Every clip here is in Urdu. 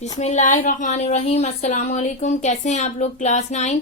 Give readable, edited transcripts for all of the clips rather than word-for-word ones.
بسم اللہ الرحمن الرحیم۔ السلام علیکم، کیسے ہیں آپ لوگ؟ کلاس 9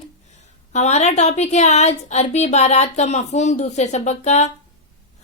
ہمارا ٹاپک ہے آج عربی عبارات کا مفہوم۔ دوسرے سبق کا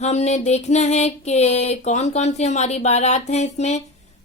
ہم نے دیکھنا ہے کہ کون کون سی ہماری عبارات ہیں۔ اس میں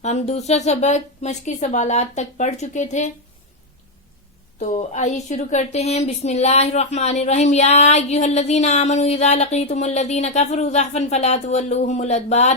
ہم دوسرا سبق مشقی سوالات تک پڑھ چکے تھے، تو آئیے شروع کرتے ہیں۔ بسم اللہ الرحمن الرحیم۔ یا ایھا الذین آمنوا اذا لقیتم الذین کفروا زحفا فلا تولوهم الادبار۔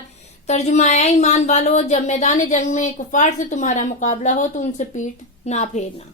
ترجمہ ہے: ایمان والو، جب میدان جنگ میں کفار سے تمہارا مقابلہ ہو تو ان سے پیٹ نہ پھیرنا۔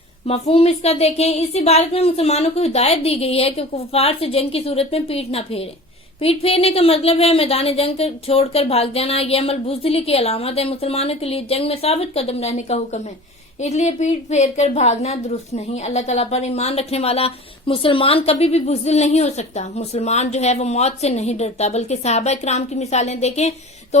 مفہوم اس کا دیکھیں، اس عبارت میں مسلمانوں کو ہدایت دی گئی ہے کہ کفار سے جنگ کی صورت میں پیٹ نہ پھیریں۔ پیٹ پھیرنے کا مطلب ہے میدان جنگ چھوڑ کر بھاگ جانا۔ یہ عمل بزدلی کی علامت ہے۔ مسلمانوں کے لیے جنگ میں ثابت قدم رہنے کا حکم ہے، اس لیے پیٹ پھیر کر بھاگنا درست نہیں۔ اللہ تعالیٰ پر ایمان رکھنے والا مسلمان کبھی بھی بزدل نہیں ہو سکتا۔ مسلمان جو ہے وہ موت سے نہیں ڈرتا، بلکہ صحابہ کرام کی مثالیں دیکھیں تو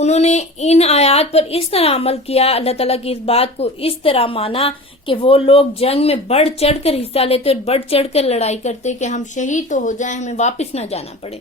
انہوں نے ان آیات پر اس طرح عمل کیا، اللہ تعالیٰ کی اس بات کو اس طرح مانا کہ وہ لوگ جنگ میں بڑھ چڑھ کر حصہ لیتے اور بڑھ چڑھ کر لڑائی کرتے کہ ہم شہید تو ہو جائیں، ہمیں واپس نہ جانا پڑے۔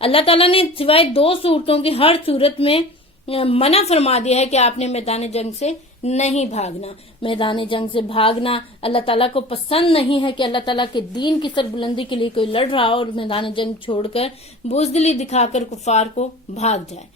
اللہ تعالیٰ نے سوائے 2 صورتوں کی ہر صورت میں منع فرما دیا ہے کہ آپ نے میدان جنگ سے نہیں بھاگنا۔ میدان جنگ سے بھاگنا اللہ تعالیٰ کو پسند نہیں ہے کہ اللہ تعالیٰ کے دین کی سربلندی کے لیے کوئی لڑ رہا ہو اور میدان جنگ چھوڑ کر بزدلی دکھا کر کفار کو بھاگ جائے۔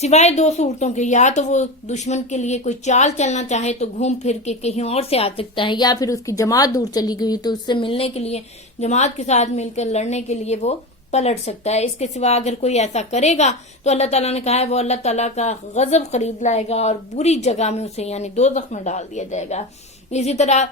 سوائے 2 صورتوں کے، یا تو وہ دشمن کے لیے کوئی چال چلنا چاہے تو گھوم پھر کے کہیں اور سے آ سکتا ہے، یا پھر اس کی جماعت دور چلی گئی تو اس سے ملنے کے لیے، جماعت کے ساتھ مل کر لڑنے کے لیے وہ پلٹ سکتا ہے۔ اس کے سوا اگر کوئی ایسا کرے گا تو اللہ تعالیٰ نے کہا ہے وہ اللہ تعالیٰ کا غضب خرید لائے گا اور بری جگہ میں اسے یعنی دوزخ میں ڈال دیا جائے گا۔ اسی طرح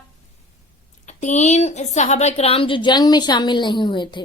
3 صحابہ کرام جو جنگ میں شامل نہیں ہوئے تھے،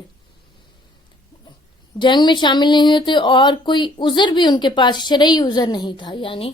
اور کوئی عذر بھی ان کے پاس شرعی عذر نہیں تھا، یعنی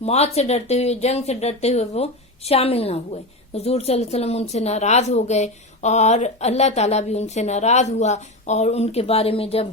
موت سے ڈرتے ہوئے، جنگ سے ڈرتے ہوئے وہ شامل نہ ہوئے۔ حضور صلی اللہ علیہ وسلم ان سے ناراض ہو گئے اور اللہ تعالیٰ بھی ان سے ناراض ہوا، اور ان کے بارے میں جب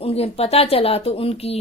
انہیں پتہ چلا تو ان کی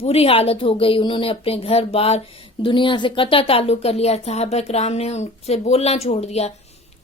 بری حالت ہو گئی۔ انہوں نے اپنے گھر بار دنیا سے قطع تعلق کر لیا۔ صحابہ کرام نے ان سے بولنا چھوڑ دیا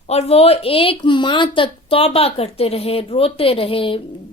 اور وہ 1 ماہ تک توبہ کرتے رہے، روتے رہے،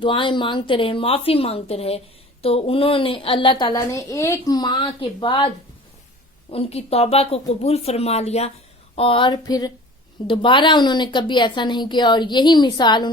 دعائیں مانگتے رہے، معافی مانگتے رہے۔ تو انہوں نے، اللہ تعالیٰ نے 1 ماہ کے بعد ان کی توبہ کو قبول فرما لیا، اور پھر دوبارہ انہوں نے کبھی ایسا نہیں کیا۔ اور یہی مثال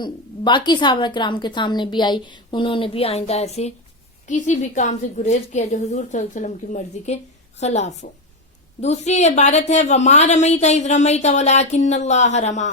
باقی صحابہ کرام کے سامنے بھی آئی، انہوں نے بھی آئندہ ایسے کسی بھی کام سے گریز کیا جو حضور صلی اللہ علیہ وسلم کی مرضی کے خلاف ہو۔ دوسری عبارت ہے وَمَا رَمَيْتَ إِذْ رَمَيْتَ وَلَٰكِنَّ اللَّهَ رَمَىٰ۔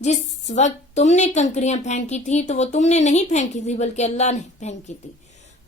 جس وقت تم نے کنکریاں پھینکی تھی تو وہ تم نے نہیں پھینکی تھی بلکہ اللہ نے پھینکی تھی۔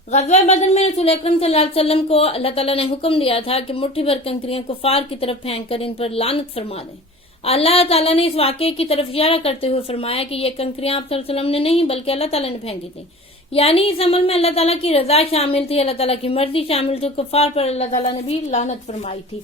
غزوہ بدر میں رسول اکرم صلی اللہ علیہ وسلم کو اللہ تعالیٰ نے حکم دیا تھا کہ مٹھی بھر کنکریاں کفار کی طرف پھینک کر ان پر لعنت فرما دیں۔ اللہ تعالیٰ نے اس واقعے کی طرف اشارہ کرتے ہوئے فرمایا کہ یہ کنکریاں آپ صلی اللہ علیہ وسلم نے نہیں بلکہ اللہ تعالیٰ نے پھینکی تھی، یعنی اس عمل میں اللہ تعالیٰ کی رضا شامل تھی، اللہ تعالیٰ کی مرضی شامل تھی۔ کفار پر اللہ تعالیٰ نے بھی لعنت فرمائی تھی،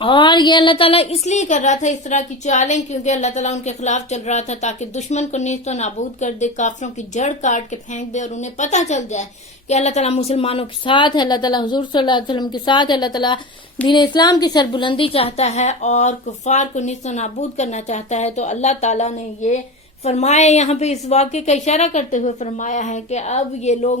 اور یہ اللہ تعالیٰ اس لیے کر رہا تھا اس طرح کی چالیں کیونکہ اللہ تعالیٰ ان کے خلاف چل رہا تھا تاکہ دشمن کو نیست و نابود کر دے، کافروں کی جڑ کاٹ کے پھینک دے، اور انہیں پتہ چل جائے کہ اللہ تعالیٰ مسلمانوں کے ساتھ ہے، اللہ تعالیٰ حضور صلی اللہ علیہ وسلم کے ساتھ ہے، اللہ تعالیٰ دین اسلام کی سربلندی چاہتا ہے اور کفار کو نیست و نابود کرنا چاہتا ہے۔ تو اللہ تعالیٰ نے یہ فرمایا، یہاں پہ اس واقعے کا اشارہ کرتے ہوئے فرمایا ہے کہ اب یہ لوگ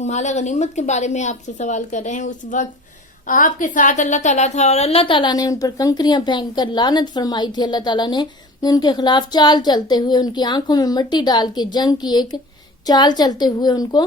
مال غنیمت کے بارے میں آپ سے سوال کر رہے ہیں، اس وقت آپ کے ساتھ اللہ تعالیٰ تھا اور اللہ تعالیٰ نے ان پر کنکریاں پھینک کر لعنت فرمائی تھی۔ اللہ تعالیٰ نے ان کے خلاف چال چلتے ہوئے، ان کی آنکھوں میں مٹی ڈال کے جنگ کی ایک چال چلتے ہوئے ان کو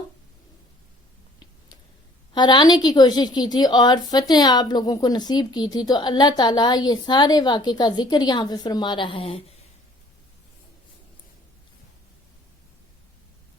ہرانے کی کوشش کی تھی اور فتح آپ لوگوں کو نصیب کی تھی۔ تو اللہ تعالیٰ یہ سارے واقعے کا ذکر یہاں پہ فرما رہا ہے۔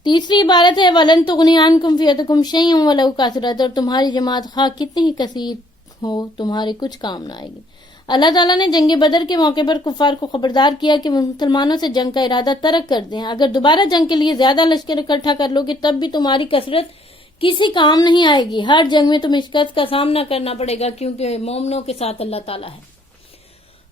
تیسری عبارت ہے وَلَن تُغْنِيَ عَنْكُمْ فِئَتُكُمْ شَيْئًا وَلَوْ كَثُرَتْ، اور تمہاری جماعت خواہ کتنی ہی کثیر ہو تمہارے کچھ کام نہ آئے گی۔ اللہ تعالیٰ نے جنگ بدر کے موقع پر کفار کو خبردار کیا کہ وہ مسلمانوں سے جنگ کا ارادہ ترک کر دیں۔ اگر دوبارہ جنگ کے لیے زیادہ لشکر اکٹھا کر لو گے تب بھی تمہاری کثرت کسی کام نہیں آئے گی۔ ہر جنگ میں تمہیں شکست کا سامنا کرنا پڑے گا کیونکہ مومنوں کے ساتھ اللہ تعالیٰ ہے،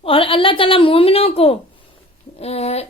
اور اللہ تعالیٰ مومنوں کو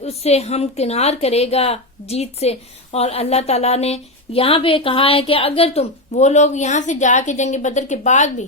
اس سے ہمکنار کرے گا جیت سے۔ اور اللہ تعالیٰ نے یہاں پہ کہا ہے کہ اگر وہ لوگ یہاں سے جا کے جنگ بدر کے بعد بھی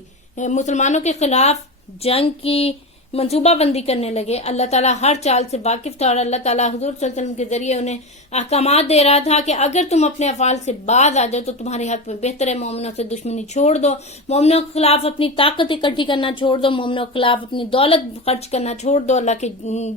مسلمانوں کے خلاف جنگ کی منصوبہ بندی کرنے لگے. اللہ تعالیٰ ہر چال سے واقف تھا اور اللہ تعالیٰ حضور صلی اللہ علیہ وسلم کے ذریعے انہیں احکامات دے رہا تھا کہ اگر تم اپنے افعال سے باز آ جاؤ تو تمہارے حق میں بہتر ہے. مومنوں سے دشمنی چھوڑ دو, مومنوں کے خلاف اپنی طاقت اکٹھی کرنا چھوڑ دو, مومنوں کے خلاف اپنی دولت خرچ کرنا چھوڑ دو, اللہ کے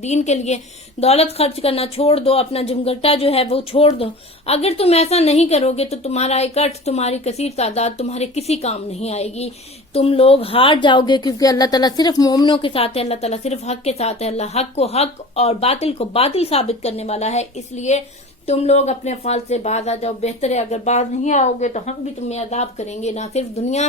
دین کے لیے دولت خرچ کرنا چھوڑ دو, اپنا جھمگٹا جو ہے وہ چھوڑ دو. اگر تم ایسا نہیں کرو گے تو تمہارا اکٹھ, تمہاری کثیر تعداد تمہارے کسی کام نہیں آئے گی, تم لوگ ہار جاؤ گے, کیونکہ اللہ تعالیٰ صرف مومنوں کے ساتھ ہے, اللہ تعالیٰ صرف حق کے ساتھ ہے. اللہ حق کو حق اور باطل کو باطل ثابت کرنے والا ہے. اس لیے تم لوگ اپنے افعال سے باز آ جاؤ, بہتر ہے. اگر باز نہیں آؤ گے تو حق بھی تمہیں عذاب کریں گے, نہ صرف دنیا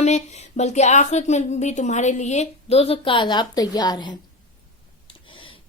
میں بلکہ آخرت میں بھی تمہارے لیے دوزخ کا عذاب تیار ہے.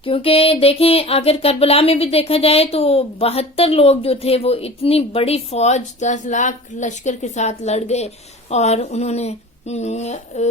کیونکہ دیکھیں اگر کربلا میں بھی دیکھا جائے تو 72 لوگ جو تھے وہ اتنی بڑی فوج 10 لاکھ لشکر کے ساتھ لڑ گئے اور انہوں نے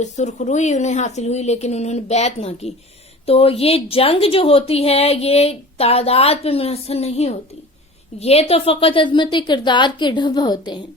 سرخروئی انہیں حاصل ہوئی, لیکن انہوں نے بیعت نہ کی. تو یہ جنگ جو ہوتی ہے یہ تعداد پہ منحصر نہیں ہوتی, یہ تو فقط عظمت کردار کے ڈھب ہوتے ہیں,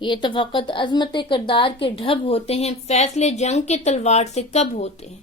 یہ تو فقط عظمت کردار کے ڈھب ہوتے ہیں. فیصلے جنگ کے تلوار سے کب ہوتے ہیں,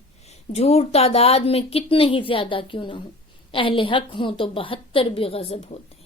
جھوٹ تعداد میں کتنے ہی زیادہ کیوں نہ ہو, اہل حق ہوں تو 72 بھی غضب ہوتے ہیں.